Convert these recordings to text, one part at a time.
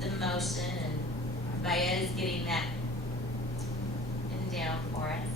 the motion, and Baez getting that in down for us.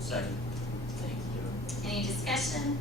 Second. Thank you. Any discussion?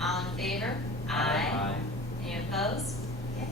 All in favor? Aye. Any opposed? Okay,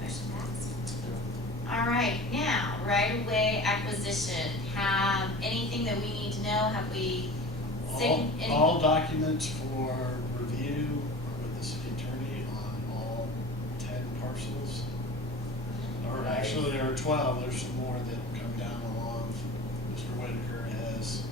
motion passed. All right, now, right-of-way acquisition. Have anything that we need to know? Have we seen any? All documents for review are with the city attorney on all 10 parcels. Or actually, there are 12. There's some more that come down along. Mr. Whitaker has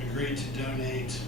agreed to donate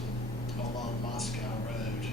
along Moscow Road,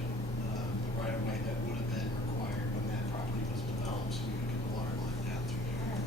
the right-of-way that would have been required when that property was developed, so we could get the water line down through there.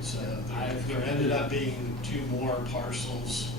So there ended up being 2 more parcels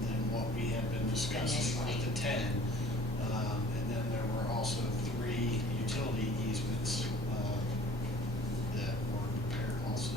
than what we had been discussing with the 10. And then there were also 3 utility easements that were prepared also.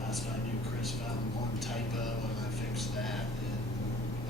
Last I knew, Chris found one typo and I fixed that.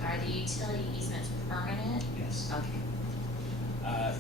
Are the utility easements permanent? Yes. Okay.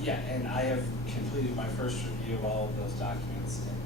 Yeah, and I have completed my first review of all of those documents and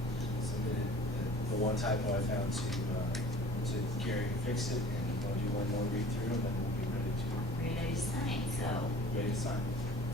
submitted the one typo I found to Gary to fix it, and we'll do one more read through, and then we'll be ready to Ready to sign, so sign.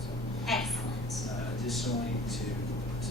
So, excellent. additionally, to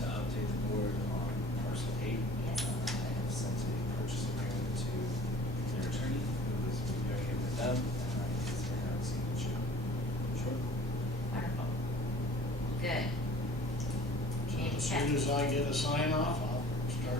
update the board on parcel 8, Yes. I have sent a purchase agreement to their attorney, who is reviewing it with them, and I can send out a signature shortly. Wonderful. Good. So Okay, as soon as I get a sign off, I'll start.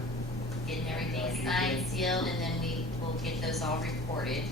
Getting everything Like you signed, did. sealed, and then we will get those all recorded.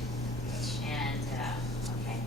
Yes. And, okay.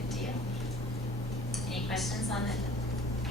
Good deal. Any questions on the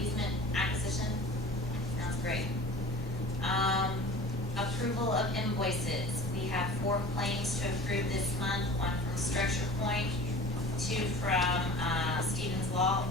easement acquisition? Sounds great. Approval of invoices. We have 4 claims to approve this month, 1 from Structure Point, 2 from, Stevens Law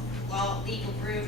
Legal Group,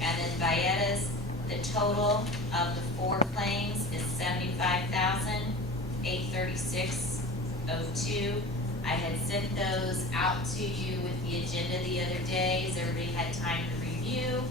and then Vallada's. The total of the 4 claims is $75,836.02. I had sent those out to you with the agenda the other day. Has everybody had time to review?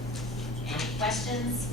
Any questions?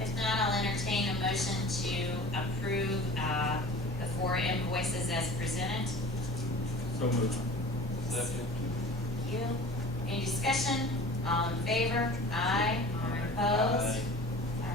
If not, I'll entertain a motion to approve the 4 invoices as presented. So moved. Thank you. Any discussion? All in favor? Aye. Opposed? All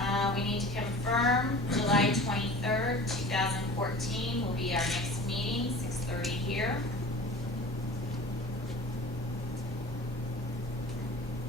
right. We need to confirm July 23rd, 2014 will be our next meeting, 6:30 here.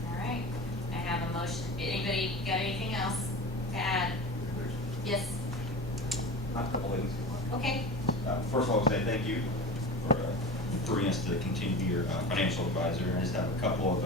All right. I have a motion. Anybody got anything else to add? Yes? Not a couple things. Okay. First of all, say thank you for bringing us to continue to be your financial advisor. I just have a couple of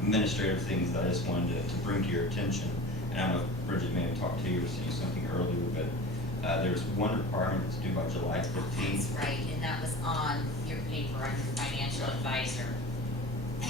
administrative things that I just wanted to bring to your attention. And I don't know if Bridget may have talked to you or seen something earlier, but there's one requirement that's due by July 15th. That's right, and that was on your paper, on your financial advisor. I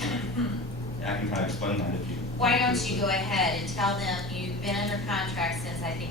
can kind of explain that if you. Why don't you go ahead and tell them you've been under contract since I think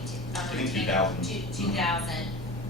2000. 2000,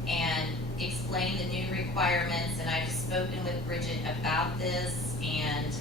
and explain the new requirements, and I've spoken with Bridget about this, and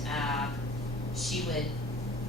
she would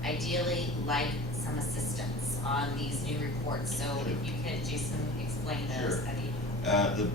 ideally like some assistance on these new reports, so if you could just explain those, Sure. that'd be.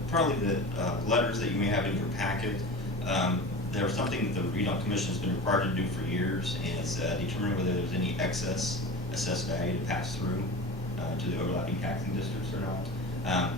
Probably the letters that you may have in your packet, there's something that the Redevelopment Commission has been required to do for years, and it's determining whether there's any excess assessed value to pass through to the overlapping taxing districts or not.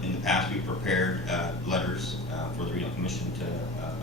In the past, we've prepared letters for the Redevelopment Commission to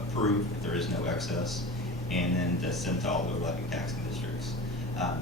approve if there is no excess, and then to send to all the overlapping taxing districts. A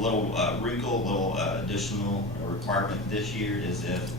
little wrinkle, a little additional requirement this year is if,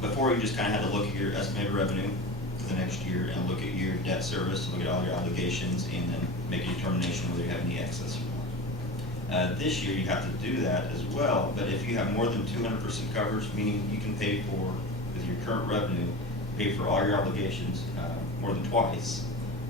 before you just kind of had to look at your estimated revenue for the next year and look at your debt service, look at all your obligations, and then make a determination whether you have any excess or not. This year you have to do that as well, but if you have more than 200% coverage, meaning you can pay for, with your current revenue, pay for all your obligations more than twice,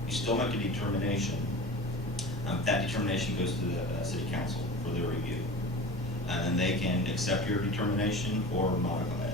you still make a determination. That determination goes to the city council for their review. and then they can accept your determination or modify it.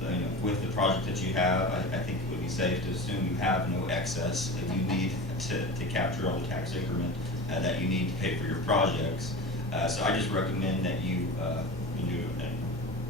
You know, with the project that you have, I think it would be safe to assume you have no excess that you need to capture all the tax increment that you need to pay for your projects. So I just recommend that you do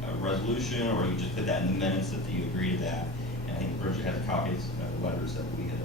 a resolution, or you just put that in the minutes that you agree to that. And I think Bridget has copies of the letters that we had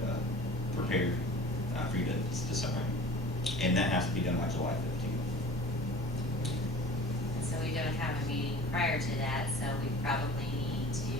prepared for you to sign. And that has to be done by July 15th. So we don't have a meeting prior to that, so we probably need to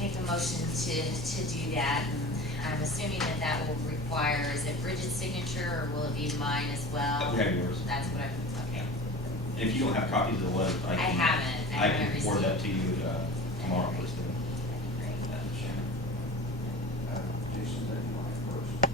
make a motion to do that. And I'm assuming that that will require, is it Bridget's signature, or will it be mine as well? We have yours. That's what okay. If you don't have copies of the letter, I haven't can forward that to received. you tomorrow first thing. Jason said July 1st.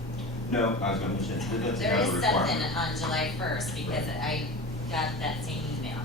No, I was going to mention, that's There is another something requirement. on July 1st, because I got that same email.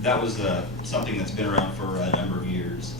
That was something that's been around for a number of years.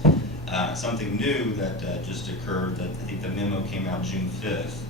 Something new that just occurred, that I think the memo came out June 5th.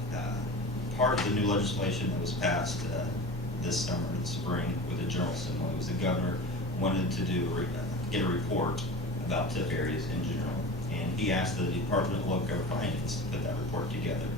Part of the new legislation that was passed this summer, this spring, with the General Assembly, was the governor wanted to get a report about TIF areas in general. And he asked the Department of Local Government Finance to put that report together.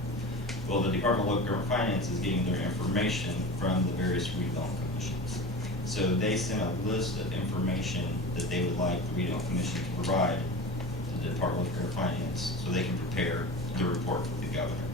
Well, the Department of Local Government Finance is getting their information from the various redevelopment commissions. So they sent a list of information that they would like the redevelopment commission to provide to the Department of Local Government Finance, so they can prepare the report for the governor.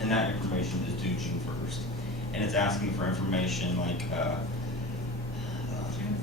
And that information is due June 1st. And it's asking for information like, June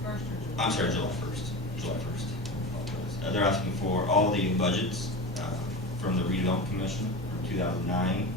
1st or July? I'm sorry, July 1st. July 1st. They're asking for all the budgets from the Redevelopment Commission from 2009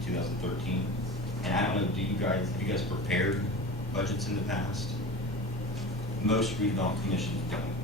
to 2013. And I don't know, have you guys prepared budgets in the past? Most redevelopment commissions don't.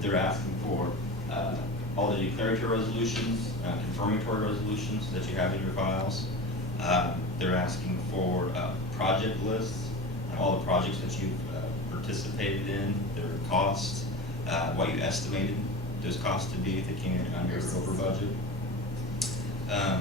They're asking for all the declaratory resolutions, confirmatory resolutions that you have in your files. They're asking for project lists, all the projects that you've participated in, their costs, what you estimated those costs to be if they came in under or over budget.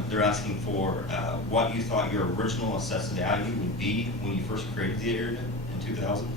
They're asking for what you thought your original assessed value would be when you first created the area in 2000,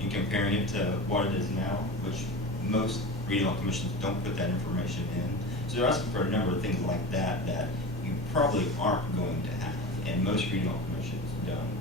and comparing it to what it is now, which most redevelopment commissions don't put that information in. So they're asking for a number of things like that that you probably aren't going to have, and most redevelopment commissions don't.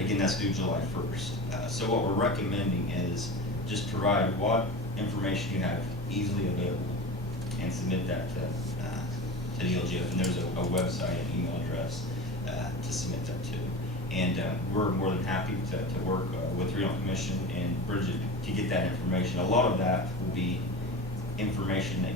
Again, that's due July 1st. So what we're recommending is just provide what information you have easily available and submit that to the LGF, and there's a website and email address to submit that to. And we're more than happy to work with Redevelopment Commission and Bridget to get that information. A lot of that will be information that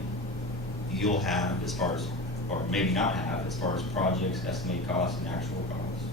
you'll have as far as, or maybe not have, as far as projects, estimated costs, and actual costs.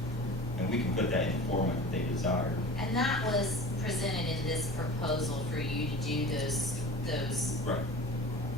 And we can put that in the format that they desire. And that was presented in this proposal for you to do those, Right.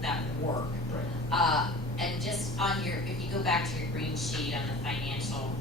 that work. Right. And just on your, if you go back to your green sheet on the financial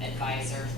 advisor,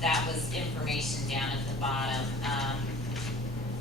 that was information down at the bottom. I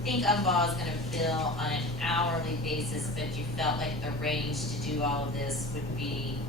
think Umbaugh is gonna bill on an hourly basis, but you felt like the range to do all of this would be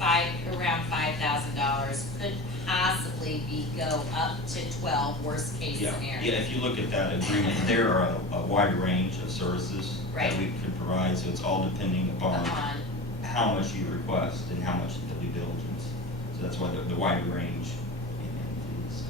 around $5,000, could possibly go up to 12, worst case scenario. Yeah, if you look at that agreement, there are a wide range of services Right. that we could provide, so it's all depending upon how much you request and how much the due diligence. So that's why the wide range in fees.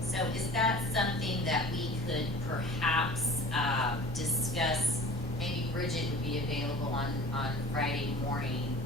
So is that something that we could perhaps discuss? Maybe Bridget would be available on Friday morning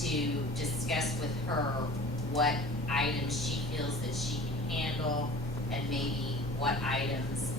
to discuss with her what items she feels that she can handle, and maybe what items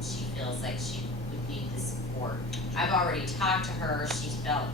she feels like she would need the support. I've already talked to her. She felt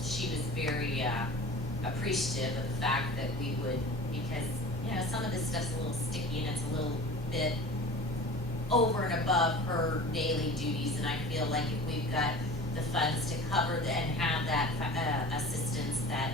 she was very appreciative of the fact that we would, because, you know, some of this stuff's a little sticky and it's a little bit over and above her daily duties, and I feel like if we've got the funds to cover and have that assistance, that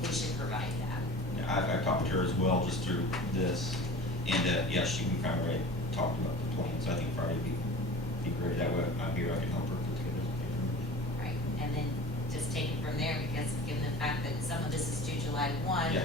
we should provide that. Yeah, I've talked to her as well just through this, and yeah, she can kind of talk about the plan, so I think Friday would be great. That way I'm here, I can help her put together some information. Right, and then just take it from there, because given the fact that some of this is due July 1, Yeah.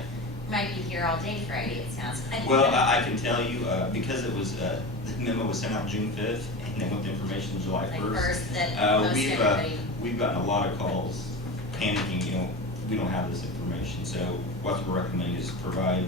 might be here all day Friday, it sounds like. Well, I can tell you, because it was, the memo was sent out June 5th, and then with the information July 1st. Like first, that most everybody. We've gotten a lot of calls panicking, we don't have this information. So what we're recommending is provide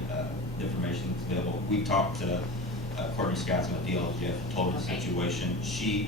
the information that's available. We talked to Courtney Scotsman at DLGF, told her the Okay. situation. She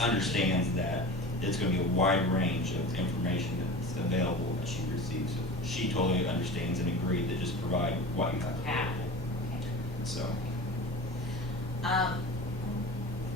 understands that it's gonna be a wide range of information that's available that she receives. So she totally understands and agreed to just provide what you have Yeah. available. Okay. So,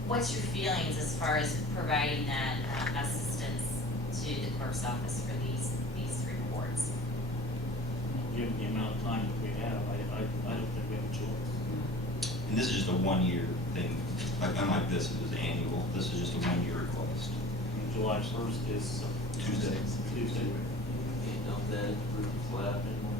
What's your feelings as far as providing that assistance to the clerk's office for these reports? Given the amount of time that we have, I don't think we have a choice. and this is just a 1-year thing. Like, unlike this, it was annual. This is just a 1-year request. And July 1st is Tuesday. Tuesday. Can't dump that into Bridget's lap anymore.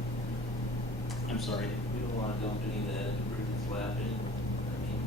I'm sorry. We don't wanna dump any of that into Bridget's lap anymore. I mean,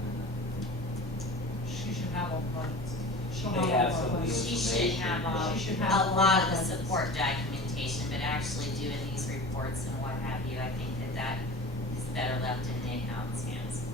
She should have all funds. they have some of the She should have information. She should a have lot of the all the support documentation, but actually doing these reports and what have you, I think that is better left in the accountant's hands.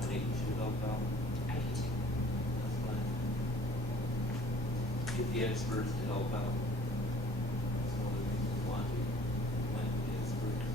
I think we should help out. I do too. That's fine. Get the experts to help out. That's one of the reasons why we went with the experts.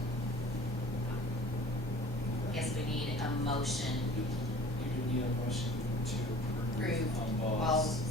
Guess we need a motion. You would need a motion to Approve. approve All- Umbaugh's,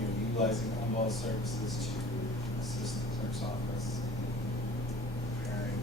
utilizing Umbaugh's services to assist the clerk's office in preparing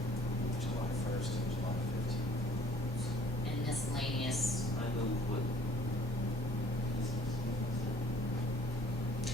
July 1st and July 15th. And miscellaneous, I know what.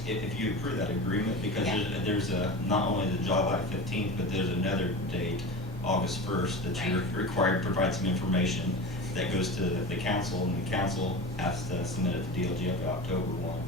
If you approve that agreement, because Yeah. there's not only the July 15th, but there's another date, August 1st, that you're Right. required to provide some information that goes to the council, and the council has to submit it to DLGF October 1.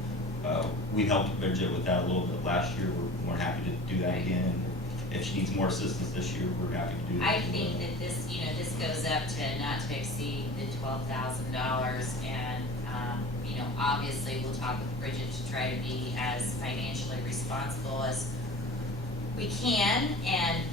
We helped Bridget with that a little bit last year. We're more happy to do that again. And if she needs more assistance this year, we're happy to do that. I think that this, this goes up to not to exceed the $12,000 and, obviously we'll talk with Bridget to try to be as financially responsible as we can,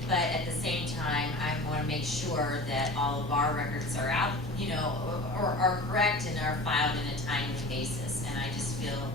but at the same time, I wanna make sure that all of our records are out, or are correct and are filed in a timely basis, and I just feel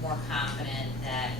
more confident that,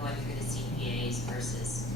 going through the CPAs versus,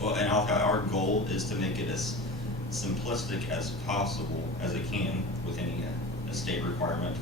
Well, and our goal is to make it as simplistic as possible as it can with any state requirement,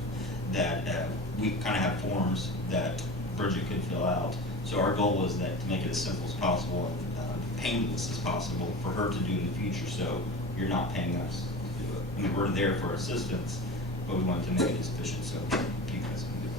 that we kind of have forms that Bridget could fill out. So our goal was that to make it as simple as possible and painless as possible for her to do in the future, so you're not paying us to do it. I mean, we're there for assistance, but we wanted to make it as efficient so you guys can do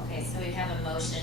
it. okay, so we have a motion,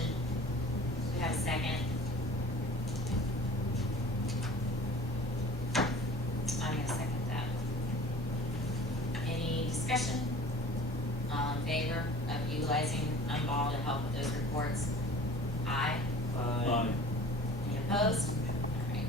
we have a second. I'm gonna second that. Any discussion? All in favor of utilizing Umbaugh to help with those reports? Aye. Aye. Any opposed? All right.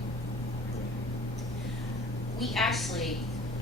We actually,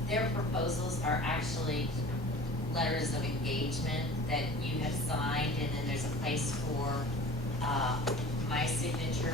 their proposals are actually letters of engagement that you have signed, and then there's a place for, my signature.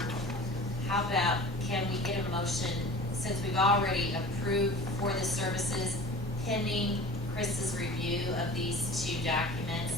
How about, can we get a motion, since we've already approved for the services, pending Chris's review of these two documents,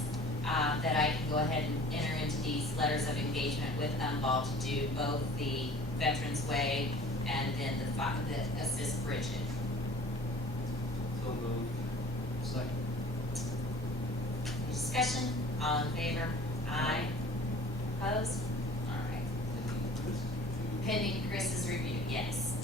that I can go ahead and enter into these letters of engagement with Umbaugh to do both the Veterans Way and then the assist Bridget. So moved. Second. Discussion, all in favor? Aye. Opposed? All right. Pending Chris's review, yes.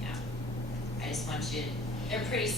Yeah. I just want you, they're pretty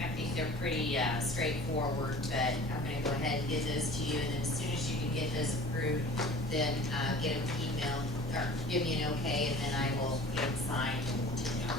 I think they're pretty straightforward, but I'm gonna go ahead and get those to you, and then as soon as you can get those approved, then get them emailed, or give me an okay, and then I will get them signed and to them.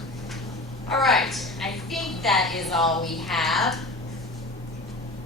All right, I think that is all we have.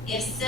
If so,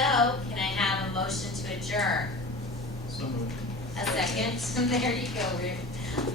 can I have a motion to adjourn? So moved. A second? There you go, Rick.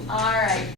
All right.